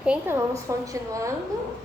Ok, então vamos continuando.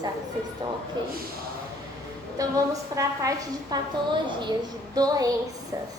Já que vocês estão ok. Então vamos para a parte de patologias, de doenças.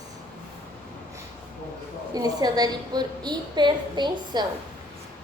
Iniciando ali por hipertensão.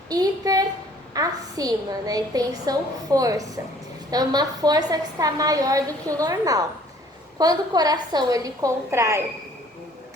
Hiper, acima, né? E tensão, força. Então é uma força que está maior do que o normal. Quando o coração ele contrai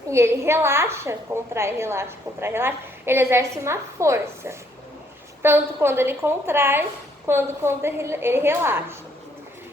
e ele relaxa, contrai, relaxa, contrai, relaxa, ele exerce uma força. Tanto quando ele contrai, quanto quando ele relaxa.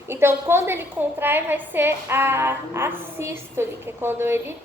Então, quando ele contrai, vai ser a sístole, que é quando ele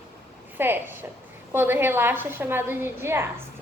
fecha. Quando ele relaxa, é chamado de diástole.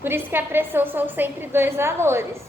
Por isso que a pressão são sempre dois valores.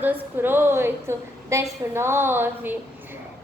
12 por 8, 10 por 9,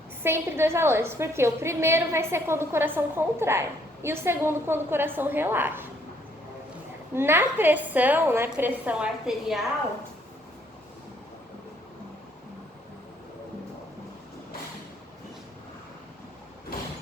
sempre dois valores. Porque o primeiro vai ser quando o coração contrai e o segundo quando o coração relaxa. Na pressão, né, pressão arterial,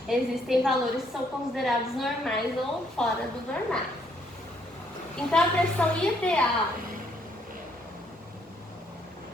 existem valores que são considerados normais ou fora do normal. Então, a pressão ideal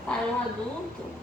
para um adulto,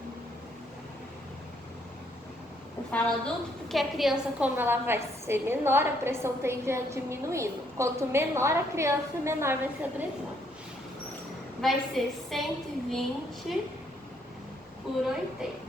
eu falo adulto porque a criança, como ela vai ser menor, a pressão tende a diminuindo. Quanto menor a criança, menor vai ser a pressão. Vai ser 120 por 80.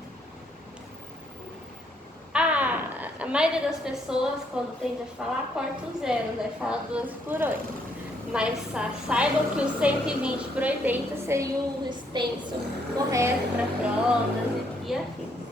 A maioria das pessoas, quando tende a falar, corta o zero, né? Fala 12 por 8. Mas saibam que o 120 por 80 seria o extenso correto para provas e afins.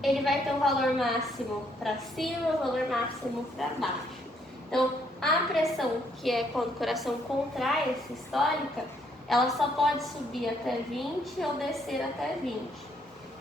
Ele vai ter um valor máximo para cima, um valor máximo para baixo. Então, a pressão, que é quando o coração contrai, a sistólica, ela só pode subir até 20 ou descer até 20.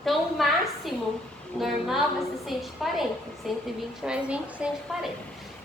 Então, o máximo normal vai ser 140. 120 mais 20, 140.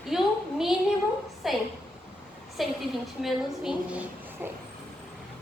E o mínimo, 100. 120 menos 20, 100.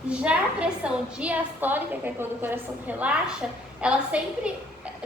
Já a pressão diastólica, que é quando o coração relaxa, ela sempre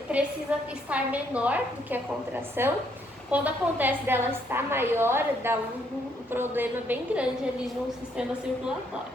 precisa estar menor do que a contração. Quando acontece dela estar maior, dá um problema bem grande ali no sistema circulatório.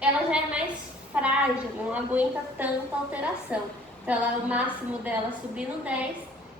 Ela já é mais frágil, não aguenta tanta alteração. Então, o máximo dela subindo 10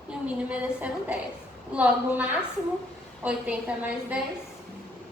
e o mínimo é descendo 10. Logo, o máximo, 80 mais 10,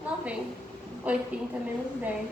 90. 80 menos 10,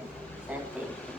70.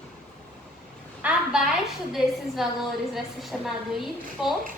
Abaixo desses valores vai ser chamado hipotensão,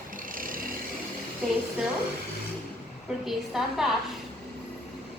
porque está abaixo.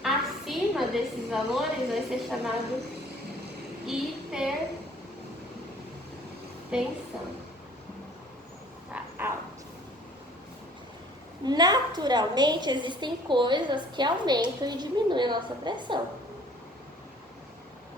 Acima desses valores vai ser chamado hipertensão. Tá alto. Naturalmente, existem coisas que aumentam e diminuem a nossa pressão.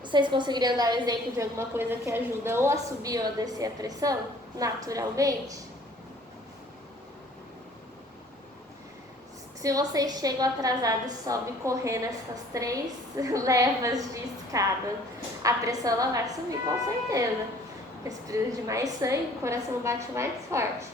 Vocês conseguiriam dar um exemplo de alguma coisa que ajuda ou a subir ou a descer a pressão, naturalmente? Se vocês chegam atrasados e sobem correndo essas 3 levas de escada, a pressão ela vai subir com certeza. Você precisa de mais sangue, o coração bate mais forte.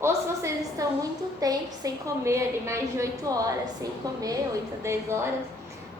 Ou se vocês estão muito tempo sem comer, ali mais de 8 horas sem comer, 8 a 10 horas,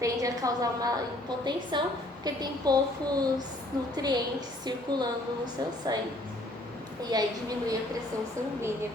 tende a causar uma hipotensão, porque tem poucos nutrientes circulando no seu sangue. E aí diminui a pressão sanguínea.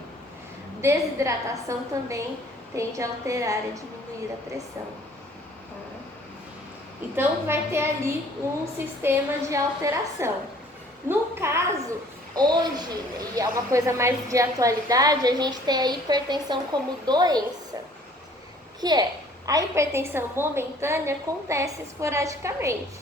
Desidratação também tende a alterar e diminuir a pressão. Tá? Então vai ter ali um sistema de alteração. No caso, hoje, e é uma coisa mais de atualidade, a gente tem a hipertensão como doença, que é a hipertensão momentânea acontece esporadicamente.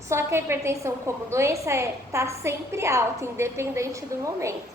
Só que a hipertensão como doença está sempre alta, independente do momento.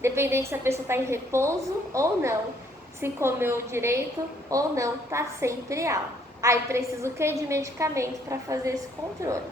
Dependente se a pessoa está em repouso ou não, se comeu direito ou não, está sempre alta. Aí precisa o que de medicamento para fazer esse controle.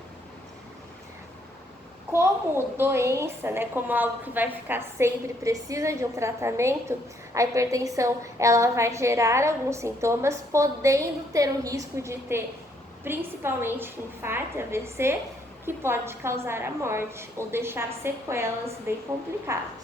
Como doença, né, como algo que vai ficar sempre, precisa de um tratamento, a hipertensão ela vai gerar alguns sintomas, podendo ter o risco de ter principalmente infarto e AVC, que pode causar a morte ou deixar sequelas bem complicadas.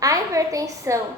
A hipertensão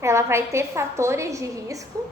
ela vai ter fatores de risco,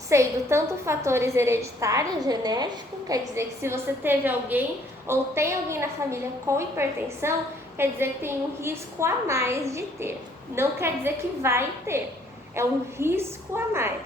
sendo tanto fatores hereditários, genéticos, quer dizer que se você teve alguém ou tem alguém na família com hipertensão, quer dizer que tem um risco a mais de ter. Não quer dizer que vai ter, é um risco a mais.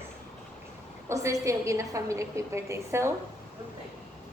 Vocês têm alguém na família com hipertensão?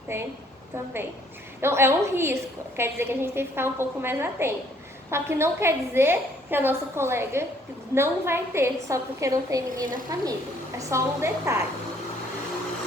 Tem? Também. Então, é um risco, quer dizer que a gente tem que ficar um pouco mais atento. Só que não quer dizer que a nossa colega não vai ter, só porque não tem ninguém na família. É só um detalhe.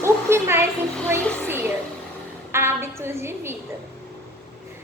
O que mais influencia? Hábitos de vida.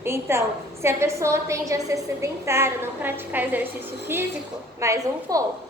Então, se a pessoa tende a ser sedentária, não praticar exercício físico, mais um pouco.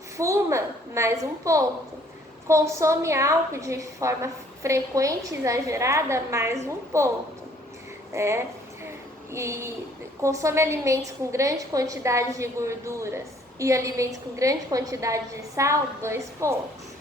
Fuma, mais um pouco. Consome álcool de forma frequente e exagerada, mais um ponto. E consome alimentos com grande quantidade de gorduras e alimentos com grande quantidade de sal, 2 pontos.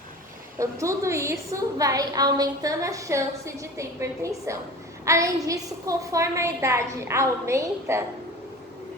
Então, tudo isso vai aumentando a chance de ter hipertensão. Além disso, conforme a idade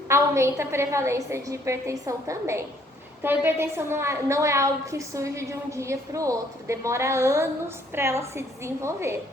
aumenta a prevalência de hipertensão também. Então, a hipertensão não é algo que surge de um dia para o outro, demora anos para ela se desenvolver.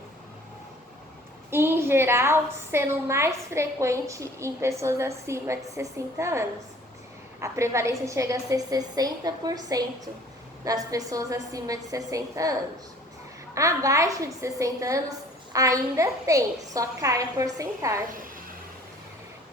Em geral, sendo mais frequente em pessoas acima de 60 anos. A prevalência chega a ser 60% nas pessoas acima de 60 anos. Abaixo de 60 anos ainda tem, só cai a porcentagem.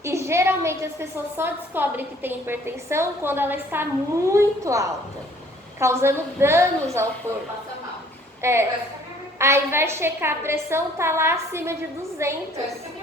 E geralmente as pessoas só descobrem que tem hipertensão quando ela está muito alta, causando danos ao corpo. Passa mal. Aí vai checar a pressão, tá lá acima de 200. Ela sempre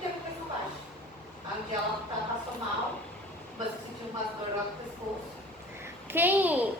teve pressão baixa. Onde ela passou mal, você sentiu uma dor lá no pescoço. Quem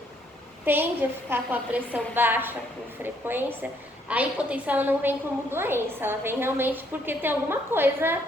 tende a ficar com a pressão baixa com frequência, a hipotensão ela não vem como doença, ela vem realmente porque tem alguma coisa.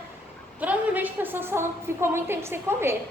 Provavelmente a pessoa só ficou muito tempo sem comer.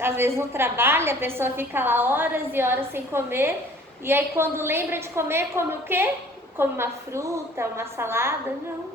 Às vezes no trabalho a pessoa fica lá horas e horas sem comer. E aí quando lembra de comer, come o quê? Come uma fruta, uma salada? Não.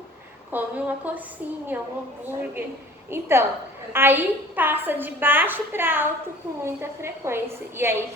Come uma coxinha, um hambúrguer. Então, aí passa de baixo para alto com muita frequência. E aí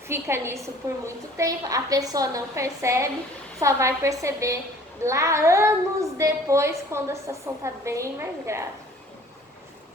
fica nisso por muito tempo. A pessoa não percebe, só vai perceber lá anos depois, quando a situação está bem mais grave.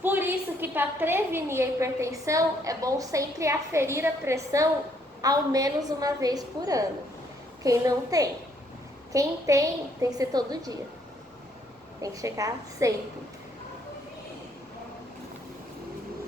Por isso que para prevenir a hipertensão é bom sempre aferir a pressão ao menos uma vez por ano. Quem não tem? Quem tem que ser todo dia. Tem que checar sempre.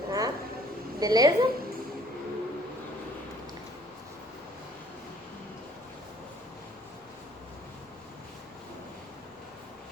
Tá? Beleza?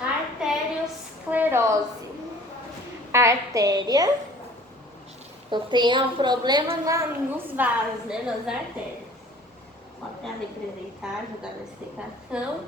Arteriosclerose. A artéria, eu tenho um problema nos vasos, né, nas artérias. Vou até representar, ajudar na explicação.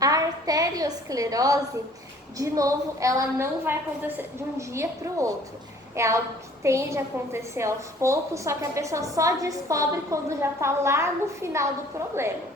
A arteriosclerose, de novo, ela não vai acontecer de um dia para o outro. É algo que tende a acontecer aos poucos, só que a pessoa só descobre quando já está lá no final do problema.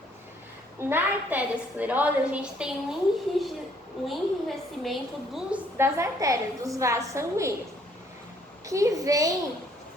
Na arteriosclerose, a gente tem um enrijecimento das artérias, dos vasos sanguíneos, que vem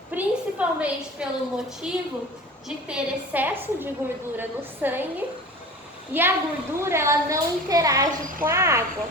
principalmente pelo motivo de ter excesso de gordura no sangue e a gordura ela não interage com a água.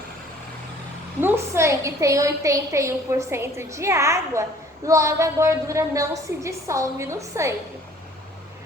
No sangue tem 81% de água, logo a gordura não se dissolve no sangue.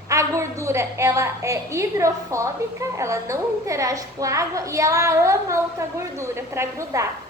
A gordura, ela é hidrofóbica, ela não interage com água e ela ama outra gordura para grudar.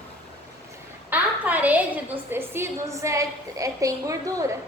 A parede dos tecidos tem gordura.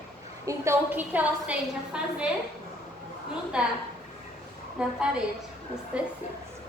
Então, o que elas tendem a fazer? Grudar na parede dos tecidos.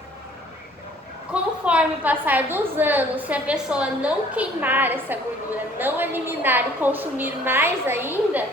Conforme o passar dos anos, se a pessoa não queimar essa gordura, não eliminar e consumir mais ainda,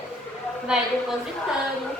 vai depositando,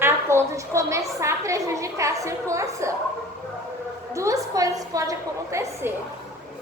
a ponto de começar a prejudicar a circulação. Duas coisas podem acontecer,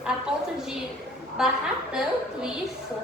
a ponto de barrar tanto isso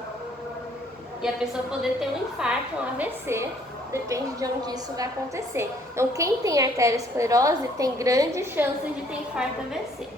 e a pessoa poder ter um infarto, um AVC, depende de onde isso vai acontecer. Então, quem tem arteriosclerose tem grandes chances de ter infarto AVC.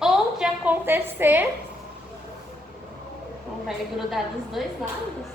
Ou de acontecer Então vai grudar dos dois lados.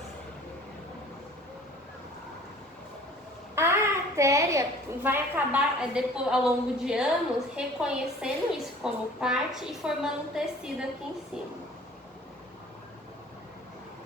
A artéria vai acabar, depois, ao longo de anos, reconhecendo isso como parte e formando um tecido aqui em cima,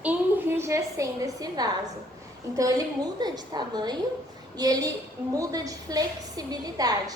enrijecendo esse vaso. Então ele muda de tamanho e ele muda de flexibilidade,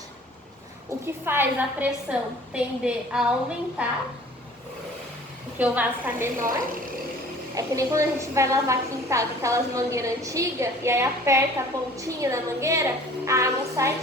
o que faz a pressão tender a aumentar, porque o vaso está menor. É que nem quando a gente vai lavar quintal com aquelas mangueiras antigas e aí aperta a pontinha da mangueira, a água sai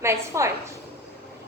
mais forte.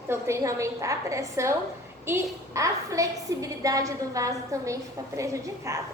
Então tem que aumentar a pressão e a flexibilidade do vaso também fica prejudicada.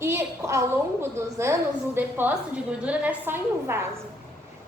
E ao longo dos anos, o depósito de gordura não é só em um vaso,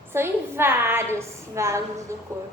são em vários vasos do corpo.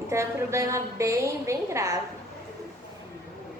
Então é um problema bem grave.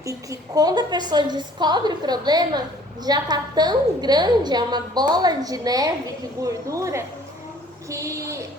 E que quando a pessoa descobre o problema, já está tão grande, é uma bola de neve, de gordura, que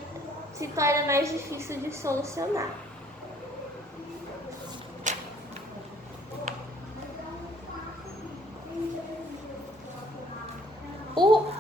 se torna mais difícil de solucionar.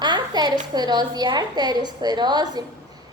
A arteriosclerose e a arteriosclerose,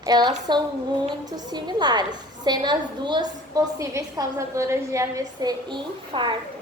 elas são muito similares, sendo as duas possíveis causadoras de AVC e infarto.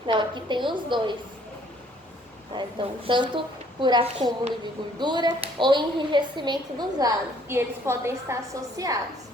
Então, aqui tem os dois. Então, tanto por acúmulo de gordura ou enrijecimento dos vasos. E eles podem estar associados.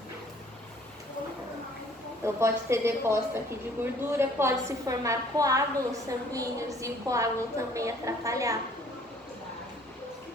Então, pode ter depósito aqui de gordura, pode se formar coágulos sanguíneos e o coágulo também atrapalhar.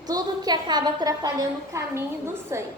Tudo que acaba atrapalhando o caminho do sangue.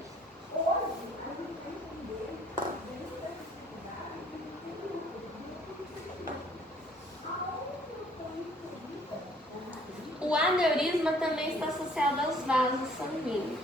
O aneurisma também está associado aos vasos sanguíneos.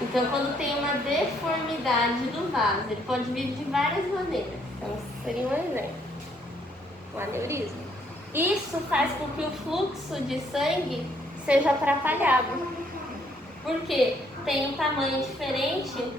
Então, quando tem uma deformidade do vaso, ele pode vir de várias maneiras. Então, seria um exemplo. O aneurisma. Isso faz com que o fluxo de sangue seja atrapalhado. Porque tem um tamanho diferente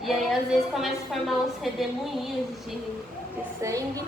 e aí às vezes começa a formar uns redemoinhos de sangue,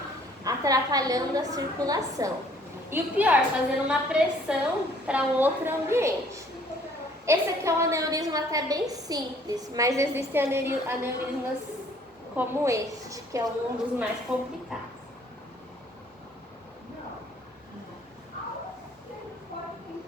atrapalhando a circulação. E o pior, fazendo uma pressão para um outro ambiente. Esse aqui é um aneurisma até bem simples, mas existem aneurismas como este, que é um dos mais complicados.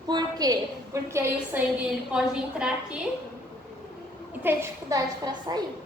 Por quê? Porque aí o sangue ele pode entrar aqui e ter dificuldade para sair.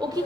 O que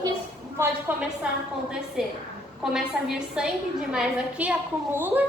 pode começar a acontecer? Começa a vir sangue demais aqui, acumula,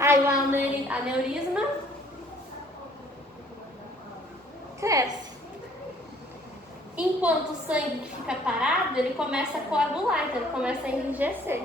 aí o aneurisma cresce. Enquanto o sangue que fica parado, ele começa a coagular, então ele começa a enrijecer.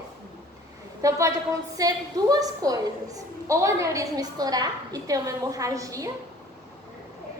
Então pode acontecer duas coisas: ou o aneurisma estourar e ter uma hemorragia,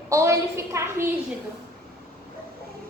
ou ele ficar rígido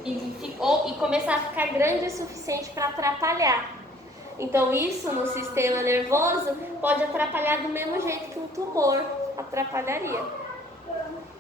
e começar a ficar grande o suficiente para atrapalhar. Então isso no sistema nervoso pode atrapalhar do mesmo jeito que um tumor atrapalharia.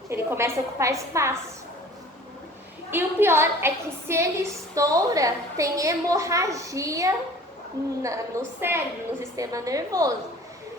Ele começa a ocupar espaço. E o pior é que se ele estoura, tem hemorragia no cérebro, no sistema nervoso.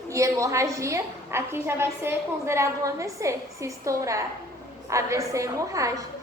E hemorragia aqui já vai ser considerado um AVC. Se estourar, AVC hemorrágico.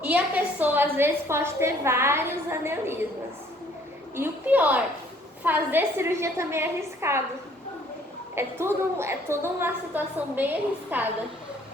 E a pessoa às vezes pode ter vários aneurismas. E o pior, fazer cirurgia também é arriscado. É tudo uma situação bem arriscada,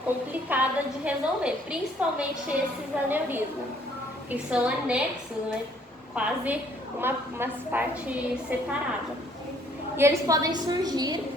complicada de resolver, principalmente esses aneurismas, que são anexos, né? Quase uma parte separada. E eles podem surgir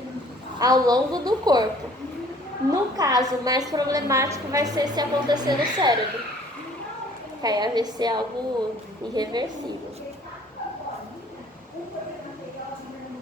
ao longo do corpo. No caso mais problemático vai ser se acontecer no cérebro, que aí vai ser algo irreversível.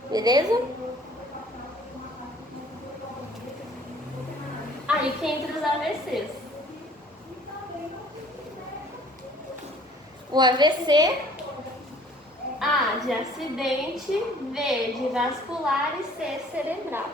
Beleza? Aí que entra os AVCs. O AVC, A de acidente, V de vascular e C cerebral.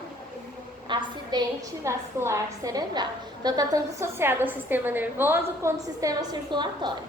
acidente vascular cerebral. Então está tanto associado ao sistema nervoso quanto ao sistema circulatório.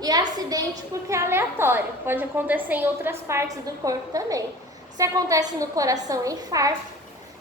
E acidente porque é aleatório, pode acontecer em outras partes do corpo também. Se acontece no coração, é infarto.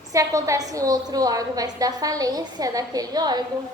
Se acontece em outro órgão, vai se dar falência daquele órgão.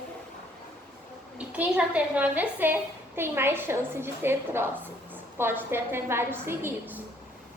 E quem já teve um AVC tem mais chance de ter próximos. Pode ter até vários seguidos.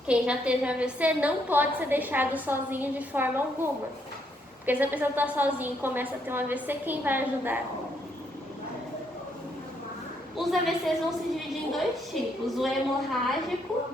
Quem já teve AVC não pode ser deixado sozinho de forma alguma. Porque se a pessoa está sozinha e começa a ter um AVC, quem vai ajudar? Os AVCs vão se dividir em dois tipos. O hemorrágico,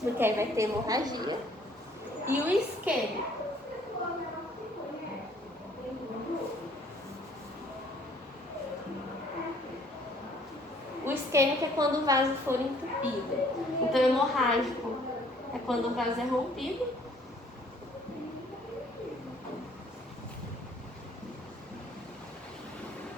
porque aí vai ter hemorragia, e o isquêmico. O isquêmico é quando o vaso for entupido. Então, o hemorrágico é quando o vaso é rompido.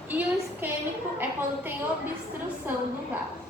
E o isquêmico é quando tem obstrução do vaso.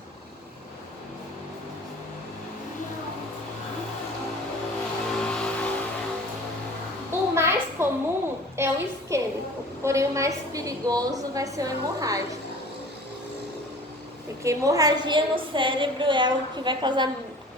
O mais comum é o isquêmico, porém o mais perigoso vai ser o hemorrágico. Porque hemorragia no cérebro é algo que vai causar,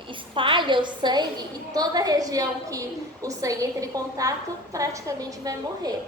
espalha o sangue e toda a região que o sangue entra em contato praticamente vai morrer.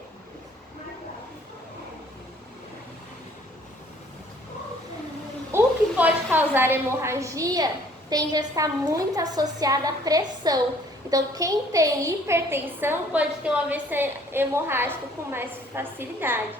O que pode causar hemorragia tende a estar muito associado à pressão. Então, quem tem hipertensão pode ter um AVC hemorrágico com mais facilidade.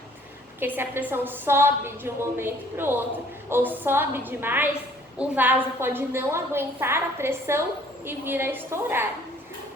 Porque se a pressão sobe de um momento para o outro, ou sobe demais, o vaso pode não aguentar a pressão e vir a estourar.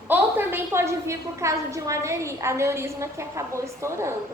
Ou também pode vir por causa de um aneurisma que acabou estourando.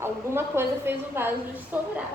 Alguma coisa fez o vaso estourar.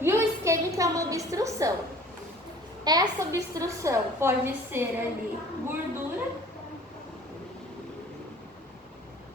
E o isquêmico é uma obstrução. Essa obstrução pode ser ali gordura,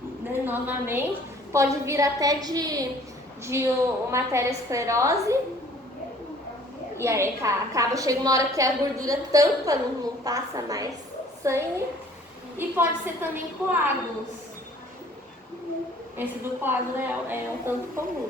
né, novamente, pode vir até de uma arteriosclerose, e aí chega uma hora que a gordura tampa, não passa mais sangue, e pode ser também coágulos. Esse do coágulo é um tanto comum.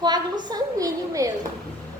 Coágulo sanguíneo mesmo.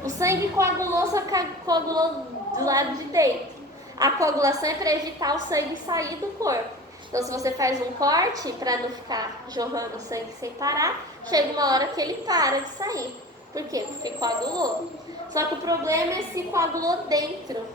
O sangue coagulou, só coagulou do lado de dentro. A coagulação é para evitar o sangue sair do corpo. Então, se você faz um corte para não ficar jorrando sangue sem parar, chega uma hora que ele para de sair. Por quê? Porque coagulou. Só que o problema é se coagulou dentro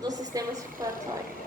do sistema circulatório.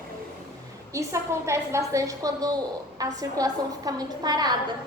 Isso acontece bastante quando a circulação fica muito parada.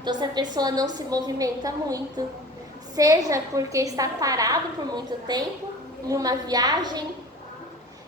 Então, se a pessoa não se movimenta muito, seja porque está parado por muito tempo, em uma viagem,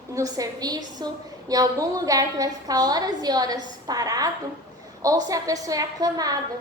no serviço, em algum lugar que vai ficar horas e horas parado, ou se a pessoa é acamada,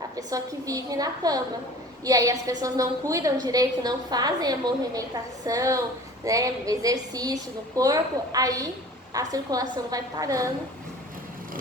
a pessoa que vive na cama. E aí as pessoas não cuidam direito, não fazem a movimentação, né, exercício do corpo, aí a circulação vai parando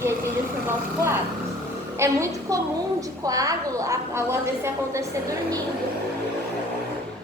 e exige esse nosso coágulo. É muito comum de coágulo o AVC acontecer dormindo.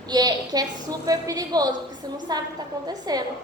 E que é super perigoso, porque você não sabe o que está acontecendo.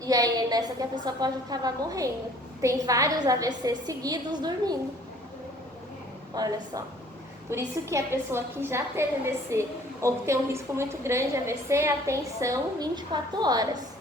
E aí é nessa que a pessoa pode acabar morrendo. Tem vários AVCs seguidos dormindo. Olha só. Por isso que a pessoa que já teve AVC ou que tem um risco muito grande de AVC, atenção 24 horas.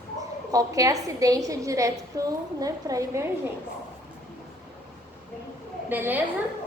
Qualquer acidente é direto para emergência. Beleza?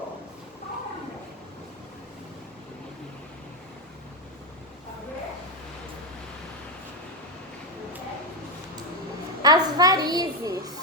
As varizes.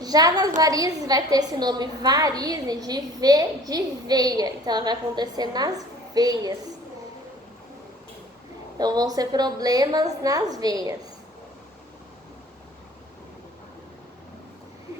Já nas varizes vai ter esse nome varize de veia. Então ela vai acontecer nas veias. Então vão ser problemas nas veias.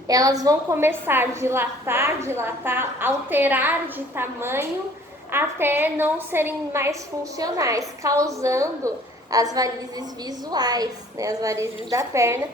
Elas vão começar a dilatar, alterar de tamanho até não serem mais funcionais, causando as varizes visuais, né, as varizes da perna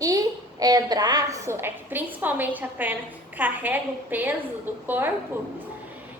e braço, principalmente a perna que carrega o peso do corpo,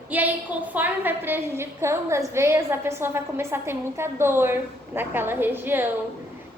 E aí, conforme vai prejudicando as veias, a pessoa vai começar a ter muita dor naquela região,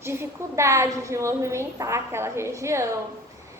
dificuldade de movimentar aquela região.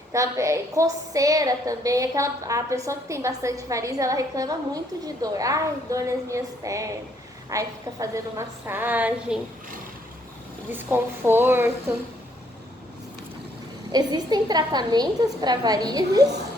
Então, coceira também, a pessoa que tem bastante varizes, ela reclama muito de dor. Ai, dor nas minhas pernas. Aí fica fazendo massagem, desconforto. Existem tratamentos para varizes,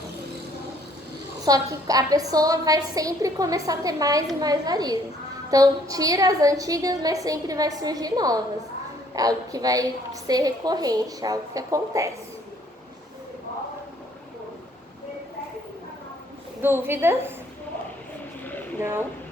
só que a pessoa vai sempre começar a ter mais e mais varizes. Então, tira as antigas, mas sempre vai surgir novas. É algo que vai ser recorrente, é algo que acontece. Dúvidas? Não?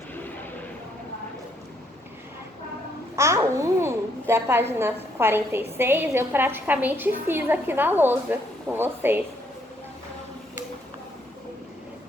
A 1 da página 46 eu praticamente fiz aqui na lousa com vocês.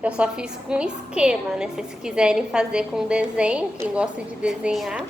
Eu só fiz com esquema, né? Se vocês quiserem fazer com desenho, quem gosta de desenhar.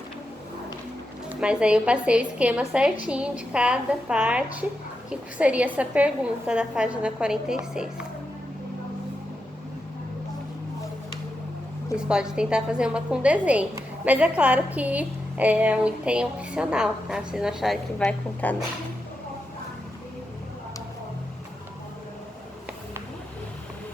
Mas aí eu passei o esquema certinho de cada parte, que seria essa pergunta da página 46. Vocês podem tentar fazer uma com desenho. Mas é claro que é um item opcional, tá? Vocês não acharem que vai contar nada.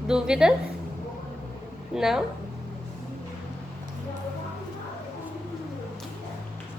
Dúvidas? Não?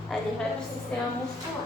A gente vai para o sistema muscular.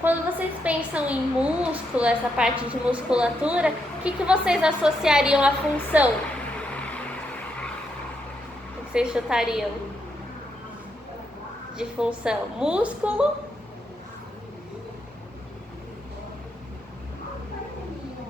Quando vocês pensam em músculo, essa parte de musculatura, o que vocês associariam à função? O que vocês chutariam de função? Músculo?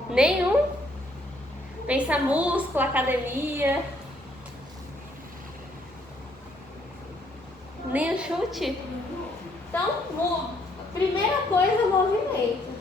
Nenhum? Pensa músculo, academia. Nem o chute? Então, primeira coisa, movimento.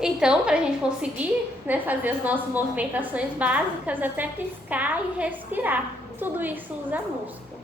Então, para a gente conseguir, né, fazer as nossas movimentações básicas, até piscar e respirar. Tudo isso usa músculo.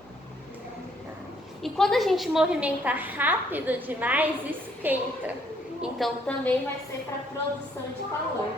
E quando a gente movimenta rápido demais, esquenta. Então, também vai ser para produção de calor.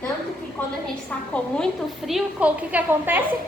Tanto que quando a gente está com muito frio, o que acontece?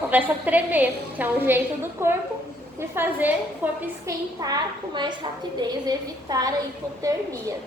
Começa a tremer, que é um jeito do corpo de fazer o corpo esquentar com mais rapidez, evitar a hipotermia.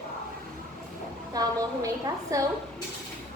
Então, a movimentação,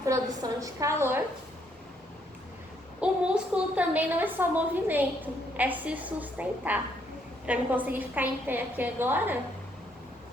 produção de calor. O músculo também não é só movimento, é se sustentar. Para eu conseguir ficar em pé aqui agora,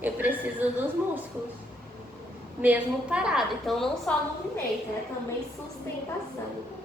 eu preciso dos músculos, mesmo parado. Então, não só movimento, é também sustentação.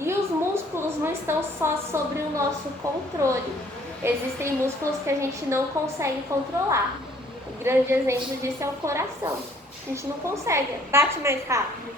E os músculos não estão só sobre o nosso controle. Existem músculos que a gente não consegue controlar. Um grande exemplo disso é o coração. A gente não consegue, bate mais rápido,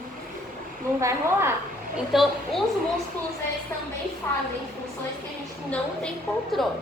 não vai rolar. Então, os músculos, eles também fazem funções que a gente não tem controle.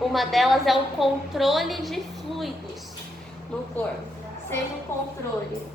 Uma delas é o controle de fluidos no corpo. Seja o controle,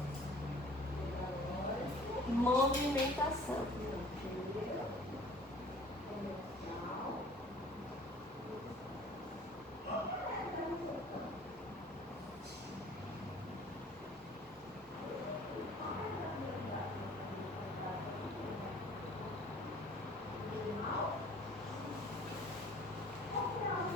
movimentação.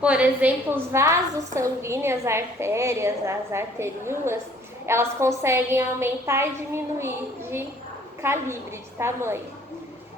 Por exemplo, os vasos sanguíneos, as artérias, as arteríolas, elas conseguem aumentar e diminuir de calibre, de tamanho.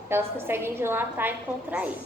Elas conseguem dilatar e contrair.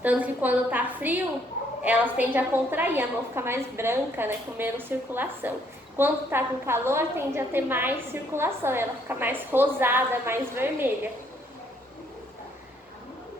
Tanto que quando está frio, elas tendem a contrair, a mão fica mais branca, né, com menos circulação. Quando tá com calor, tende a ter mais circulação, ela fica mais rosada, mais vermelha.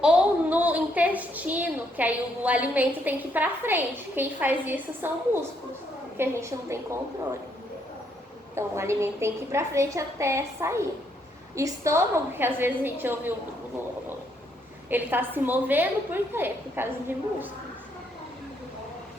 Ou no intestino, que aí o alimento tem que ir para frente. Quem faz isso são músculos, que a gente não tem controle. Então o alimento tem que ir para frente até sair. Estômago, que às vezes a gente ouve ele está se movendo, por quê? Por causa de músculos.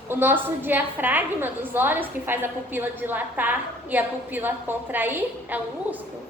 O nosso diafragma dos olhos, que faz a pupila dilatar e a pupila contrair, é um músculo.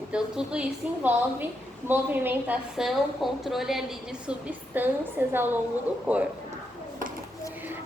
Então tudo isso envolve movimentação, controle ali de substâncias ao longo do corpo.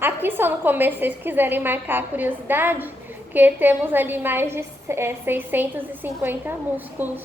Aqui só no começo, se vocês quiserem marcar a curiosidade, que temos ali mais de 650 músculos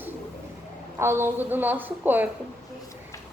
ao longo do nosso corpo.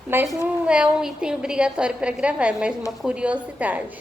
Mas não é um item obrigatório para gravar, é mais uma curiosidade.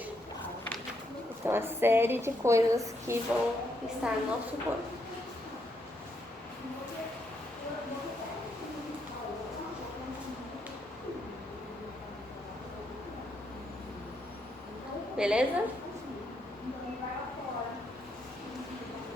Então, a série de coisas que vão estar no nosso corpo. Beleza?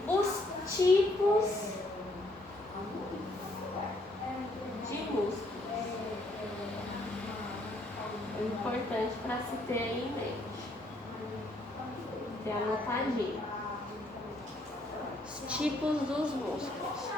Os tipos de músculos. É importante para se ter em mente. Ter anotadinho. Os tipos dos músculos.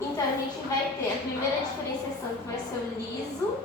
Então a gente vai ter a primeira diferenciação, que vai ser o liso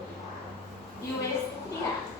e o estriado.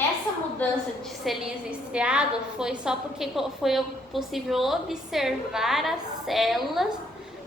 Essa mudança de ser liso e estriado foi só porque foi possível observar as células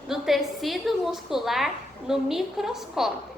do tecido muscular no microscópio.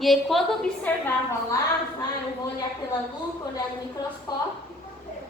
E aí quando observava lá, eu vou olhar pela lupa, olhar no microscópio,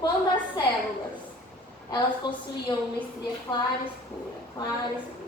quando as células, elas possuíam uma estria clara e escura, clara e escura.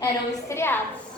Eram estriados.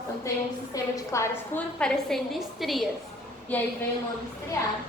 Então tem um sistema de claro e escuro parecendo estrias. E aí vem o nome estriado.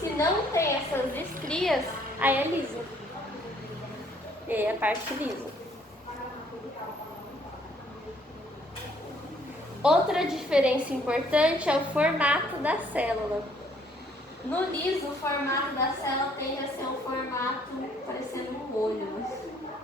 Se não tem essas estrias, aí é liso. É a parte lisa. Outra diferença importante é o formato da célula. No liso, o formato da célula tende a ser um formato parecendo um olho,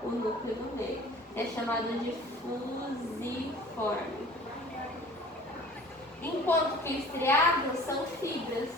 o núcleo do meio. É chamado de fusiforme. Enquanto que o estriado são fibras.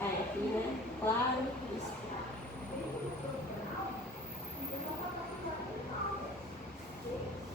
Aí aqui, né? Claro, estriado.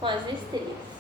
Com as estrias.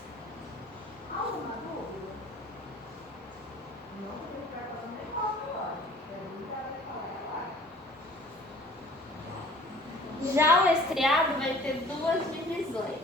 Já o estriado vai ter duas divisões.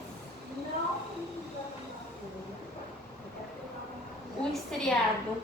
O estriado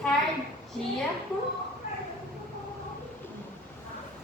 cardíaco,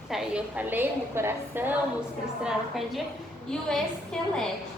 que aí eu falei, do coração, músculo estriado cardíaco, e o esquelético.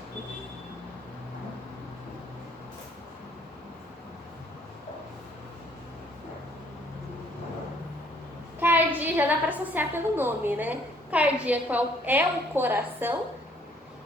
Cardíaco, já dá para associar pelo nome, né? Cardíaco é o coração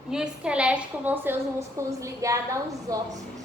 e o esquelético vão ser os músculos ligados aos ossos.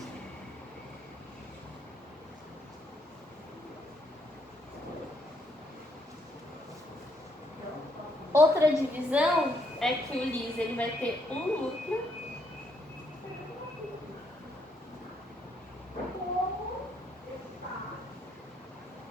Outra divisão é que o liso ele vai ter um núcleo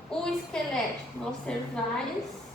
o esquelético vão ser vários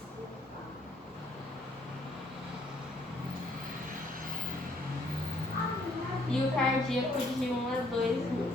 e o cardíaco de 1 a 2 núcleos.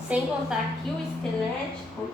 Sem contar que o esquelético,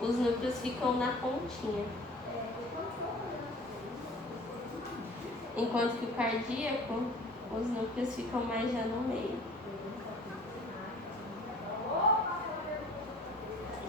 os núcleos ficam na pontinha. Enquanto que o cardíaco, os núcleos ficam mais já no meio.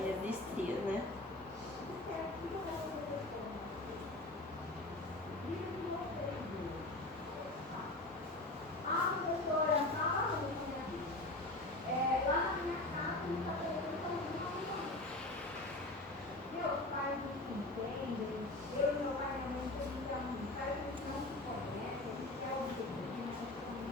E as estrias, né?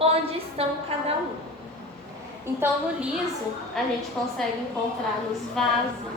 onde estão cada um. Então, no liso, a gente consegue encontrar nos vasos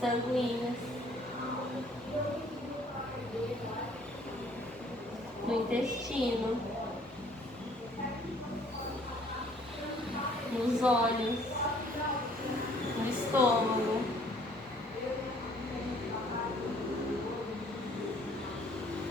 sanguíneos, no intestino, nos olhos, no estômago,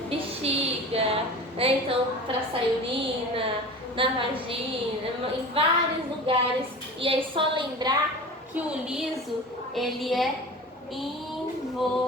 bexiga, né? Então, para sair urina, na vagina, em vários lugares. E aí só lembrar que o liso, ele é involuntário.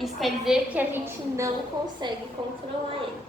Isso quer dizer que a gente não consegue controlar ele.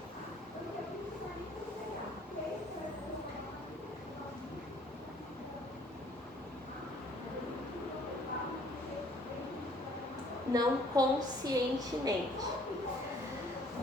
Não conscientemente.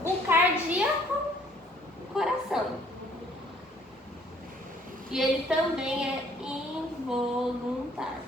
O cardíaco, coração. E ele também é involuntário.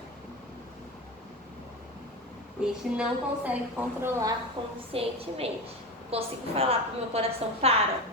A gente não consegue controlar conscientemente. Consigo falar para o meu coração, para.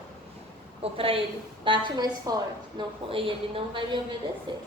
Ou para ele, bate mais forte. Não, e ele não vai me obedecer.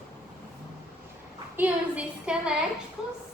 E os esqueléticos,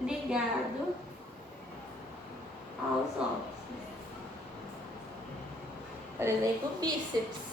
ligado aos ossos. Por exemplo, o bíceps.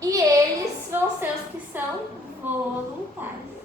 E eles vão ser os que são voluntários.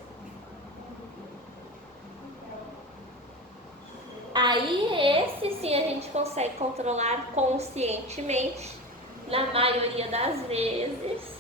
Aí, esse sim a gente consegue controlar conscientemente. Na maioria das vezes,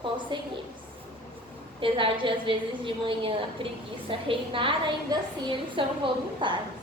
conseguimos. Apesar de, às vezes, de manhã a preguiça reinar, ainda assim eles são voluntários.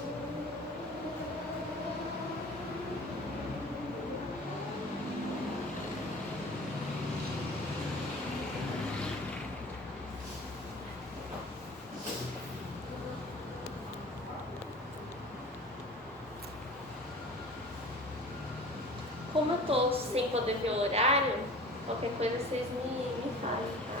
Como eu tô sem poder ver o horário, qualquer coisa vocês me falem, tá?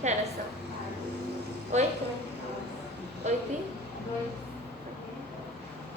Que horas são? 8, né? 8 e 2.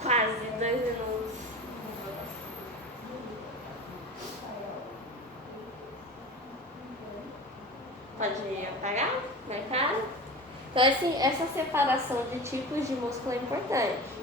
Quase, 2 minutos. Pode apagar? Marcar? Então, assim, essa separação de tipos de músculo é importante.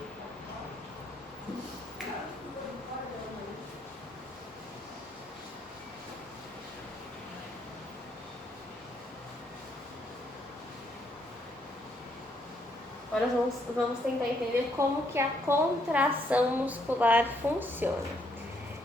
Agora vamos tentar entender como que a contração muscular funciona.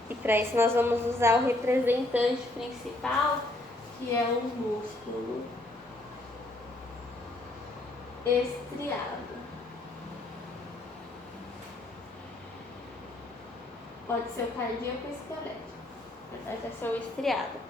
E para isso nós vamos usar o representante principal, que é o músculo estriado. Pode ser o cardíaco ou esquelético. Vai ser o estriado.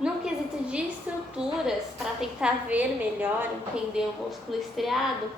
No quesito de estruturas, para tentar ver melhor, entender o músculo estriado,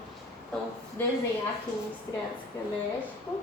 então desenhar aqui um estriado esquelético,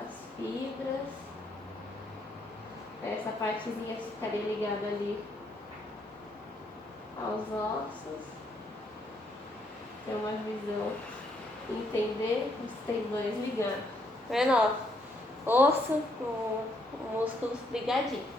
as fibras, essa partezinha ficaria ligada ali aos ossos, ter uma visão, entender os tendões ligando. Tá vendo, ó? Osso com músculos ligadinhos.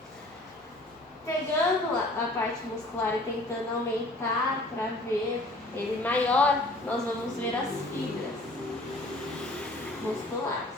Pegando a parte muscular e tentando aumentar para ver ele maior, nós vamos ver as fibras musculares.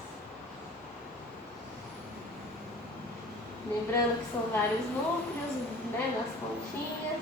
Lembrando que são vários núcleos, né, nas pontinhas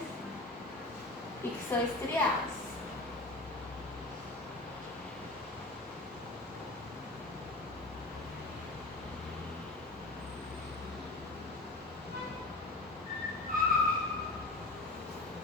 e que são estriados.